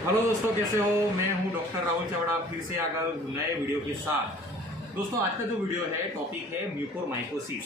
Hello दोस्तों, कैसे हो। मैं हूं डॉक्टर राहुल चवड़ा, फिर से आकर नए वीडियो के साथ। दोस्तों, आज का जो वीडियो है, टॉपिक है म्यूकोरमाइकोसिस।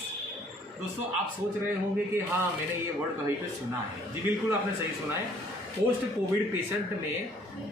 दोस्तों, आप सोच रहे होंगे कि हाँ, मैंने ये वर्ड कहीं पे सुना है। जी बिल्कुल, आपने सही सुना है। पोस्ट कोविड पेशेंट में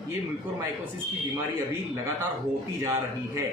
ये म्यूकोरमाइकोसिस की बीमारी अभी लगातार होती जा रही है।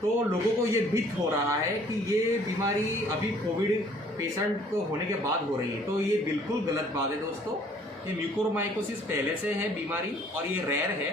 तो लोगों को ये भ्रम हो रहा है कि ये बीमारी अभी कोविड पेशेंट को होने के बाद हो रही है। तो ये बिल्कुल गलत बात है दोस्तों। ये म्यूकोरमाइकोसिस पहले से है बीमारी और ये रेयर है।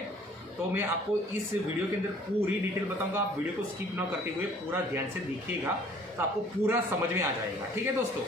तो मैं आपको इस वीडियो के अंदर पूरी डिटेल बताऊंगा। आप वीडियो को स्किप ना करते हुए पूरा ध्यान से देखिएगा तो आपको पूरा समझ में आ जाएगा। ठीक है दोस्तों,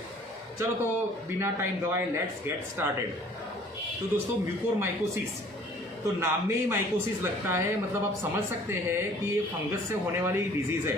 चलो तो बिना टाइम गवाए लेट्स गेट स्टार्टेड। तो दोस्तों, म्यूकोरमाइकोसिस, तो नाम में ही माइकोसिस लगता है, मतलब आप समझ सकते हैं कि ये फंगस से होने वाली डिजीज़ है।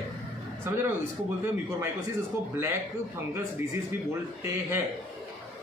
समझ रहे हो, इसको बोलते हैं म्यूकोरमाइकोसिस। इसको ब्लैक फंगस डिजीज़ भी बोलते हैं।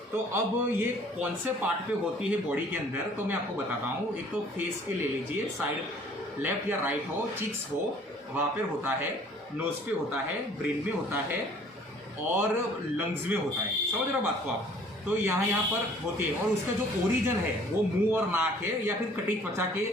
तो अब ये कौन से पार्ट पे होती है बॉडी के अंदर, तो मैं आपको बताता हूँ। एक तो फेस के ले लीजिए, साइड लेफ्ट या राइट हो, चिक्स हो, वहाँ पर होता है, नोज पे होता है, ब्रेन में होता है और लंग्स में होता है। समझ रहे हो बात को आप। तो यहाँ पर होती है और उसका जो ओरिजिन है वो मुंह और नाक है, या फिर कटी त्वचा के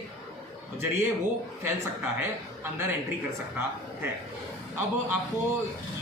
जरिए वो फैल सकता है, अंदर एंट्री कर सकता है। अब आपको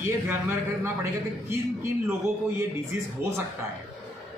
ये ध्यान में रखना पड़ेगा कि किन किन लोगों को ये डिजीज़ हो सकता है।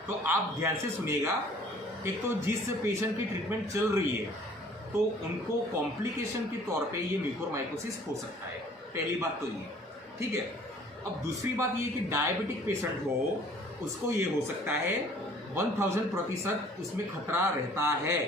तो आप ध्यान से सुनिएगा। एक तो जिस पेशेंट की ट्रीटमेंट चल रही है तो उनको कॉम्प्लिकेशन के तौर पे ये म्यूकोरमाइकोसिस हो सकता है। पहली बात तो ये, ठीक है। अब दूसरी बात ये कि डायबिटिक पेशेंट हो उसको ये हो सकता है। 1000% उसमें खतरा रहता है।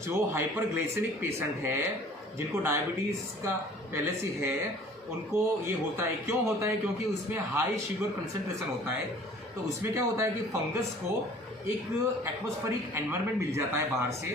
जो हाइपरग्लाइसेमिक पेशेंट है, जिनको डायबिटीज़ का पहले से है, उनको ये होता है। क्यों होता है? क्योंकि उसमें हाई शुगर कंसंट्रेशन होता है। तो उसमें क्या होता है कि फंगस को एक एटमॉस्फेरिक एनवायरनमेंट मिल जाता है बाहर से,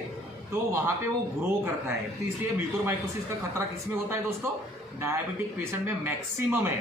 तो वहाँ पे वो ग्रो करता है। तो इसलिए म्यूकोरमाइकोसिस का खतरा किस में होता है दोस्तों? डायबिटिक पेशेंट में मैक्सिमम है।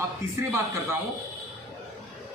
अब तीसरी बात करता हूँ,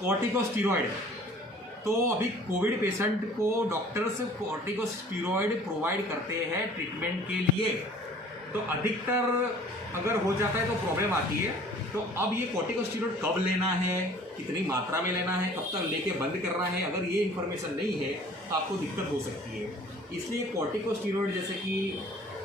कॉर्टिकोस्टेरॉइड। तो अभी कोविड पेशेंट को डॉक्टर्स कॉर्टिकोस्टेरॉइड प्रोवाइड करते हैं ट्रीटमेंट के लिए। तो अधिकतर अगर हो जाता है तो प्रॉब्लम आती है। तो अब ये कॉर्टिकोस्टेरॉइड कब लेना है, कितनी मात्रा में लेना है, कब तक लेके बंद करना है, अगर ये इन्फॉर्मेशन नहीं है तो आपको दिक्कत हो सकती है। इसलिए कॉर्टिकोस्टेरॉइड जैसे कि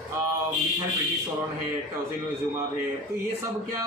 मिथाइलप्रेडिसोलोन है, टोसिलिजुमाब है, तो ये सब क्या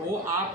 वो आप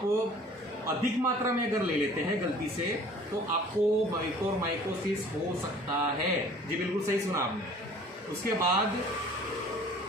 अधिक मात्रा में अगर ले लेते हैं गलती से तो आपको म्यूकोरमाइकोसिस हो सकता है। जी बिल्कुल सही सुना आपने। उसके बाद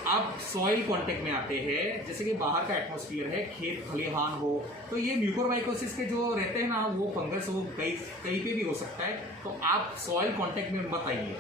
आप सॉइल कांटेक्ट में आते हैं, जैसे कि बाहर का एटमॉस्फेयर है, खेत खलिहान हो, तो ये म्यूकोरमाइकोसिस के जो रहते हैं ना, वो फंगस वो कहीं पे भी हो सकता है। तो आप सॉइल कांटेक्ट में मत आइए।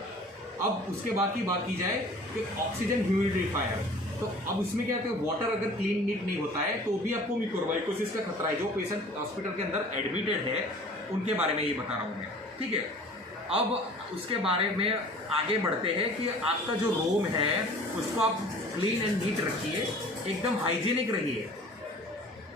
अब उसके बाद की बात की जाए कि ऑक्सीजन ह्यूमिडिफायर, तो अब उसमें क्या कहते हैं, वाटर अगर क्लीन नीट नहीं होता है तो भी आपको म्यूकोरमाइकोसिस का खतरा है। जो पेशेंट हॉस्पिटल के अंदर एडमिटेड है उनके बारे में ये बता रहा हूँ मैं, ठीक है। अब उसके बारे में आगे बढ़ते हैं कि आपका जो रूम है उसको आप क्लीन एंड नीट रखिए, एकदम हाइजीनिक रहिए।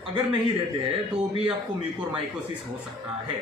अगर नहीं रहते हैं तो भी आपको म्यूकोरमाइकोसिस हो सकता है।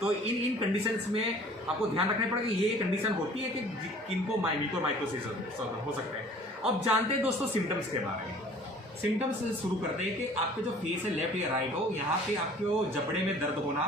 तो इन कंडीशंस में आपको ध्यान रखना पड़ेगा। ये कंडीशन होती है कि किनको म्यूकोरमाइकोसिस हो सकता है। अब जानते हैं दोस्तों सिम्टम्स के बारे में। सिम्टम्स शुरू करते हैं कि आपके जो फेस है, लेफ्ट या राइट हो, यहाँ पे आपको जबड़े में दर्द होना,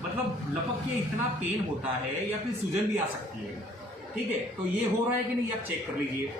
मतलब लपक के इतना पेन होता है, या फिर सूजन भी आ सकती है, ठीक है। तो ये हो रहा है कि नहीं, आप चेक कर लीजिए।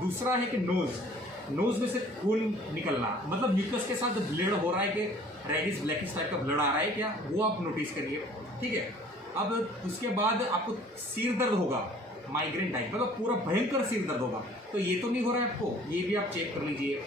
दूसरा है कि नोज में से खून निकलना, मतलब म्यूकस के साथ ब्लड हो रहा है कि रेडिश ब्लैकिश टाइप का ब्लड आ रहा है क्या, वो आप नोटिस करिए, ठीक है। अब उसके बाद आपको सिर दर्द होगा, माइग्रेन टाइप, मतलब पूरा भयंकर सिर दर्द होगा। तो ये तो नहीं हो रहा है आपको, ये भी आप चेक कर लीजिए।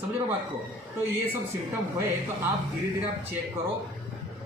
समझ रहे हो बात को। तो ये सब सिम्टम हुए तो आप धीरे धीरे आप चेक करो।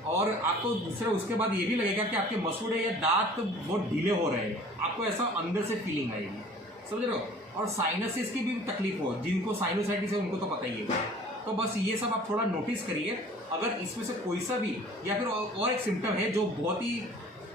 और आपको दूसरा उसके बाद ये भी लगेगा कि आपके मसूड़े या दांत बहुत ढीले हो रहे हैं, आपको ऐसा अंदर से फीलिंग आएगी। समझ रहे हो। और साइनसिस की भी तकलीफ हो, जिनको साइनोसाइटिस है उनको तो पता ही है। तो बस ये सब आप थोड़ा नोटिस करिए। अगर इसमें से कोई सा भी, या फिर और एक सिम्टम है जो बहुत ही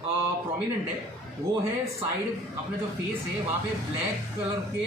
प्रोमिनेंट है, वो है साइड अपना जो फेस है वहाँ पे ब्लैक कलर के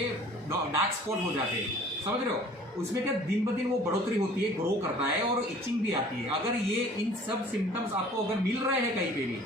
डार्क स्पॉट हो जाते हैं। समझ रहे हो। उसमें क्या दिन ब दिन वो बढ़ोतरी होती है, ग्रो करता है और इचिंग भी आती है। अगर ये इन सब सिम्टम्स आपको अगर मिल रहे हैं कहीं पे भी,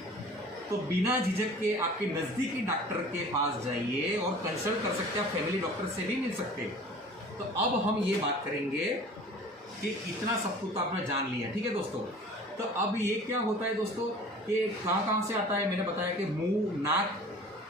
तो बिना झिझक के आपके नज़दीकी डॉक्टर के पास जाइए और कंसल्ट कर सकते हैं। आप फैमिली डॉक्टर से भी मिल सकते हैं। तो अब हम ये बात करेंगे कि इतना सब कुछ तो आपने जान लिया, ठीक है दोस्तों। तो अब ये क्या होता है दोस्तों कि कहाँ से आता है। मैंने बताया कि मुंह, नाक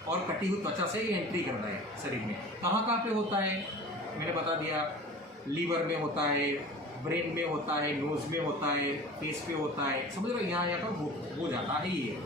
और कटी हुई त्वचा से ये एंट्री करता है शरीर में। कहाँ पे होता है मैंने बता दिया, लीवर में होता है, ब्रेन में होता है, नोज में होता है, फेस पे होता है, समझ रहे हो, यहाँ पर हो जाता है ये।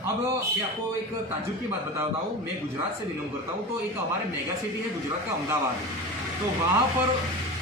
अब मैं आपको एक ताजुब की बात बताता हूँ, मैं गुजरात से बिलोंग करता हूँ, तो एक हमारे मेगा सिटी है गुजरात का अहमदाबाद, तो वहाँ पर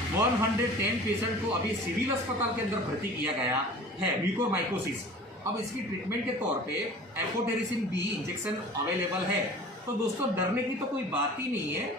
110 पेशेंट को अभी सिविल अस्पताल के अंदर भर्ती किया गया है म्यूकोरमाइकोसिस। अब इसकी ट्रीटमेंट के तौर पे एम्फोटेरिसिन बी इंजेक्शन अवेलेबल है। तो दोस्तों डरने की तो कोई बात ही नहीं है,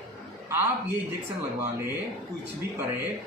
आप ये इंजेक्शन लगवा ले, कुछ भी करे,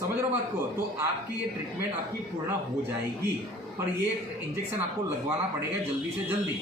समझ रहे हो बात को, तो आपकी ये ट्रीटमेंट आपकी पूर्ण हो जाएगी, पर ये इंजेक्शन आपको लगवाना पड़ेगा जल्दी से जल्दी।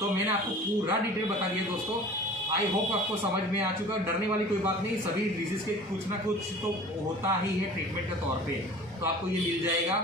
तो मैंने आपको पूरा डिटेल बता दिया दोस्तों, आई होप आपको समझ में आ चुका। डरने वाली कोई बात नहीं, सभी डिजीज़ के कुछ ना कुछ तो होता ही है ट्रीटमेंट के तौर पे, तो आपको ये मिल जाएगा।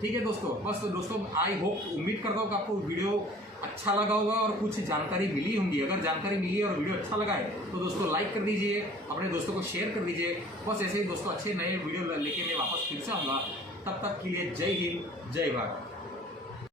ठीक है दोस्तों, बस दोस्तों आई होप, उम्मीद करता हूँ कि आपको वीडियो अच्छा लगा होगा और कुछ जानकारी मिली होंगी। अगर जानकारी मिली और वीडियो अच्छा लगा है तो दोस्तों लाइक कर दीजिए, अपने दोस्तों को शेयर कर दीजिए। बस ऐसे ही दोस्तों अच्छे नए वीडियो लेके मैं वापस फिर से आऊँगा, तब तक के लिए जय हिंद जय भारत।